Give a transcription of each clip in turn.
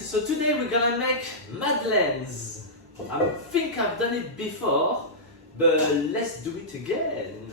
so today we're gonna make madeleines. I think I've done it before, but let's do it again.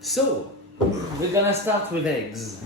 So, we're gonna start with eggs.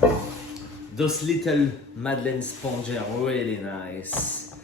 Those little madeleine sponges are really nice.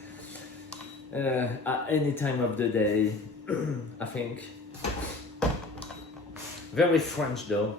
At any time of the day, I think. Very French though.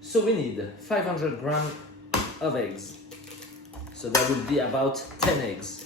So we need 500 grams of eggs. So that will be about 10 eggs.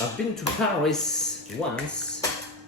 I've been to Paris once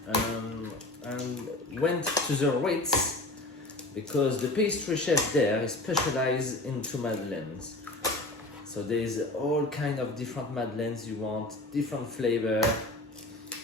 and went to the Ritz because the pastry chef there is specialized into madeleines. So there's all kind of different madeleines you want, different flavor.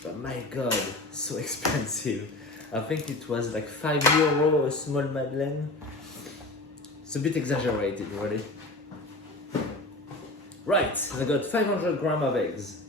But my God, so expensive. I think it was like €5 a small madeleine. It's a bit exaggerated, really. Right, I got 500 grams of eggs.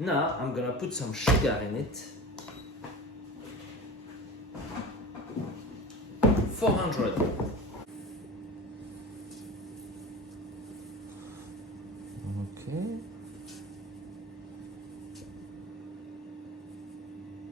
Now I'm gonna put some sugar in it. 400. Okay.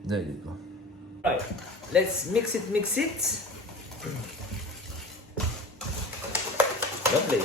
There you go. Right, let's mix it. Lovely.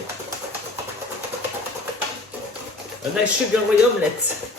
A nice sugary omelette.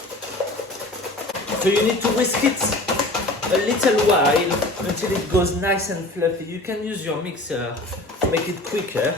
So you need to whisk it a little while until it goes nice and fluffy. You can use your mixer to make it quicker.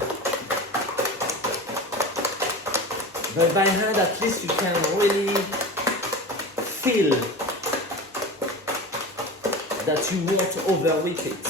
But by hand, at least you can really feel that you won't overwhip it.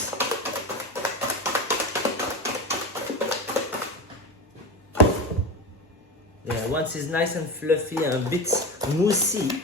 Yeah, once it's nice and fluffy and a bit moussey.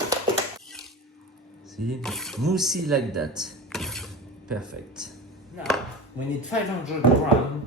See, moussey like that. Perfect. Now, we need 500 grams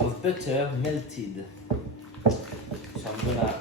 of butter melted. So I'm gonna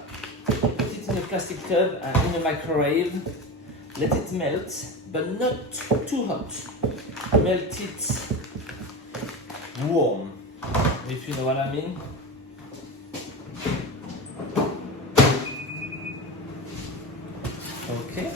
put it in a plastic tub and in a microwave. Let it melt, but not too hot. Melt it warm, if you know what I mean. Okay.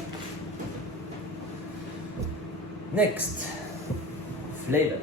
Next, flavor.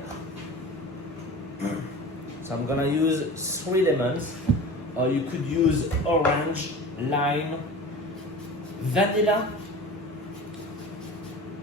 So I'm gonna use 3 lemons, or you could use orange, lime, vanilla.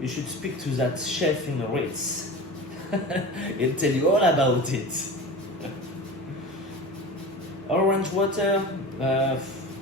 You should speak to that chef in the Ritz. He'll tell you all about it. Orange water,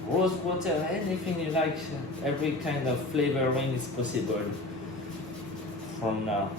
rose water, anything you like. Every kind of flavoring is possible from now.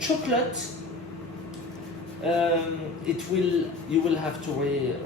Chocolate. You will have to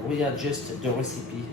readjust the recipe.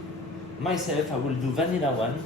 Myself, I will do vanilla one,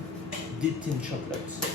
dipped in chocolate.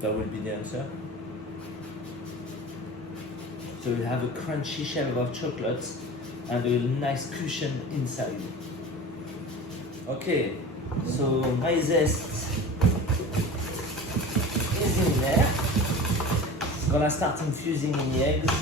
That will be the answer. So you have a crunchy shell of chocolate and a nice cushion inside. Okay, so my zest is in there. It's gonna start infusing in the eggs.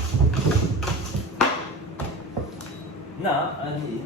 Now I need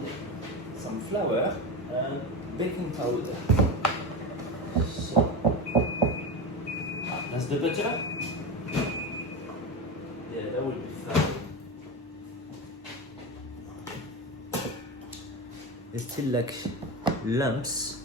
some flour and baking powder. So that's the butter. Yeah, that would be fine. There's still like lumps,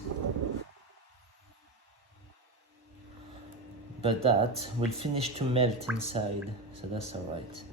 but that will finish to melt inside, so that's alright.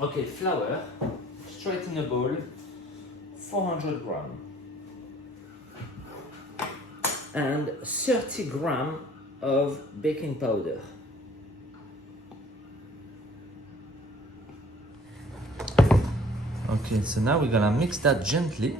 Okay, flour, straight in a bowl, 400 grams. And 30 grams of baking powder. Okay, so now we're gonna mix that gently.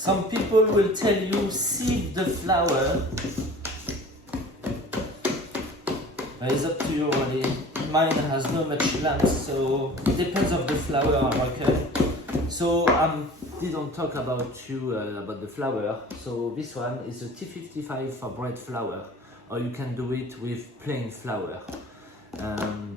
Some people will tell you sieve the flour. But it's up to you already. Mine has not much lumps, so it depends on the flour, I reckon. So didn't talk about the flour. So this one is a T55 for bread flour, or you can do it with plain flour.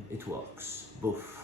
It works both.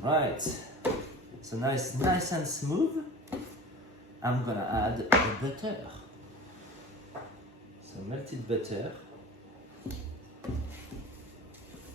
Right, so nice and smooth. I'm gonna add the butter. So melted butter.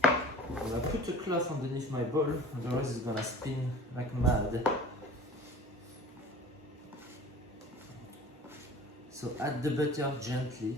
I'm gonna put a cloth underneath my bowl, otherwise it's gonna spin like mad. So add the butter gently.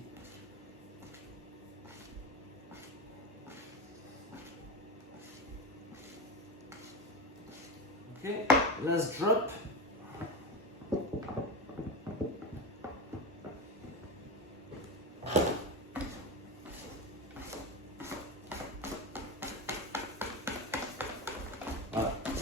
Okay, let's drop.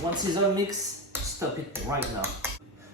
Once it's all mixed, stop it right now.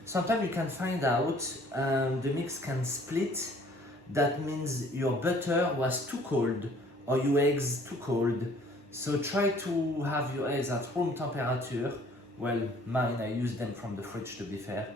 Sometimes you can find out the mix can split. That means your butter was too cold or your eggs too cold. So try to have your eggs at room temperature. Well, mine, I use them from the fridge to be fair.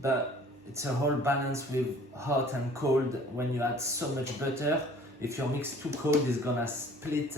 But it's a whole balance with hot and cold. When you add so much butter, if your mix too cold, it's gonna split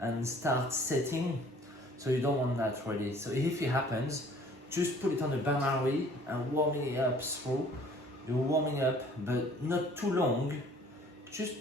and start setting. So you don't want that really. So if it happens, just put it on the bain-marie and warming it up through. You're warming up, but not too long. Just,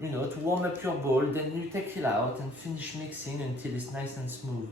to warm up your bowl, then you take it out and finish mixing until it's nice and smooth.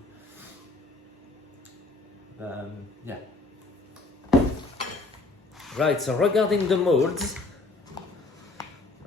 Yeah. Right, so regarding the molds,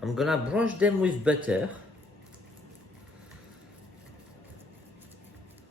I'm gonna brush them with butter.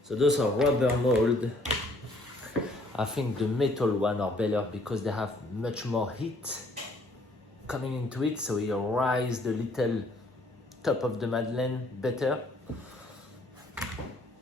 So those are rubber mold. I think the metal one are better because they have much more heat coming into it, so it rise the little top of the Madeleine better.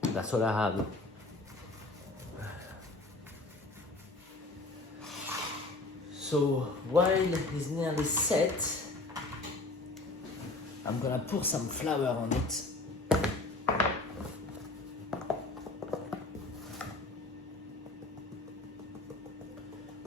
That's all I have. So while it's nearly set, I'm gonna pour some flour on it.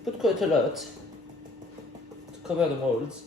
Put quite a lot to cover the molds,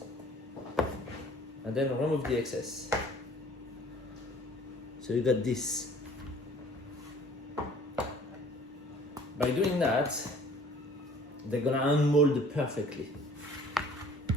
and then remove the excess. So you got this. By doing that, they're gonna unmold perfectly.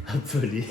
Hopefully.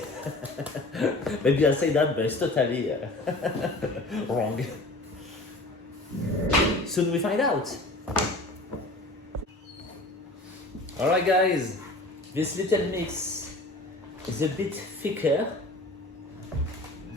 Maybe I'll say that, but it's totally wrong. Soon we find out. Alright guys, this little mix is a bit thicker,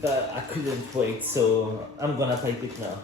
but I couldn't wait, so I'm gonna pipe it now.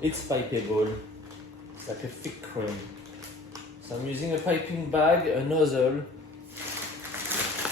It's pipeable, it's like a thick cream. So I'm using a piping bag, a nozzle,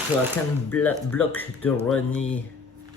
so I can block the runny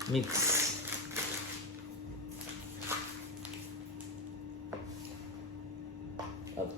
mix. Up.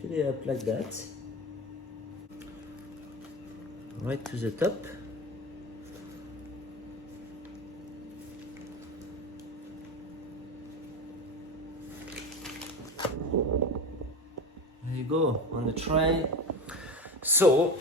Fill it up like that, right to the top. There you go, on the tray. So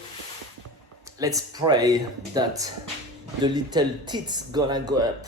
let's pray that the little tits gonna go up.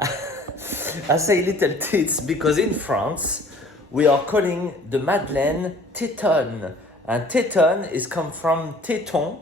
I say little tits because in France we are calling the Madeleine téton, and téton is come from téton,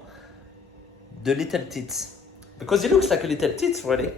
the little tits, because it looks like a little tits really.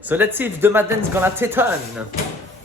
So let's see if the Madeleine's gonna téton.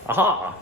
Aha!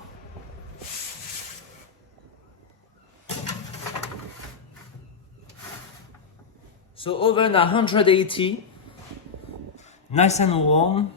So oven 180, nice and warm,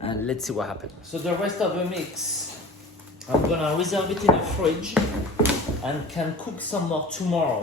and let's see what happens. So the rest of the mix, I'm gonna reserve it in the fridge and can cook some more tomorrow.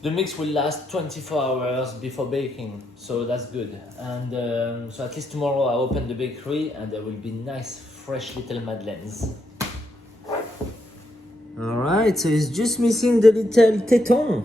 The mix will last 24 hours before baking, so that's good. And so at least tomorrow I open the bakery and there will be nice, fresh little madeleines. Alright, so it's just missing the little téton.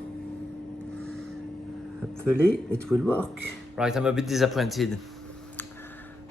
Hopefully it will work. Right, I'm a bit disappointed.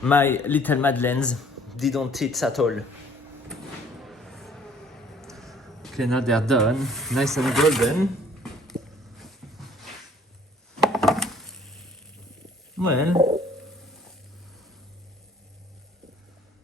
My little madeleines didn't eat at all. Okay, now they're done. Nice and golden.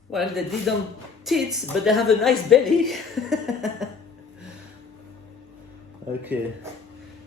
Well, they didn't teeth, but they have a nice belly. Okay,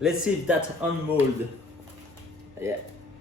let's see if that's on mold. Yeah,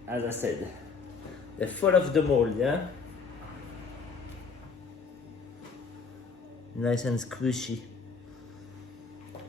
as I said, they're full of the mold, yeah? Nice and squishy.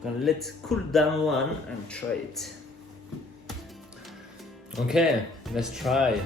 Gonna let cool down one and try it. Okay, let's try.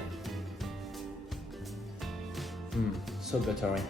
So buttery.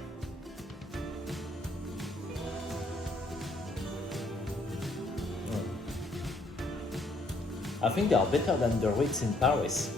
I think they are better than the Ritz in Paris.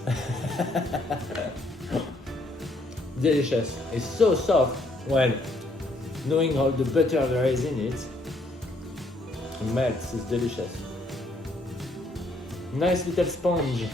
Delicious. It's so soft. Well, knowing all the butter there is in it, it melts. It's delicious. Nice little sponge.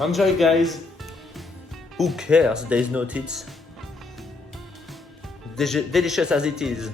Enjoy, guys. Who cares? There is no teeth. Delicious as it is.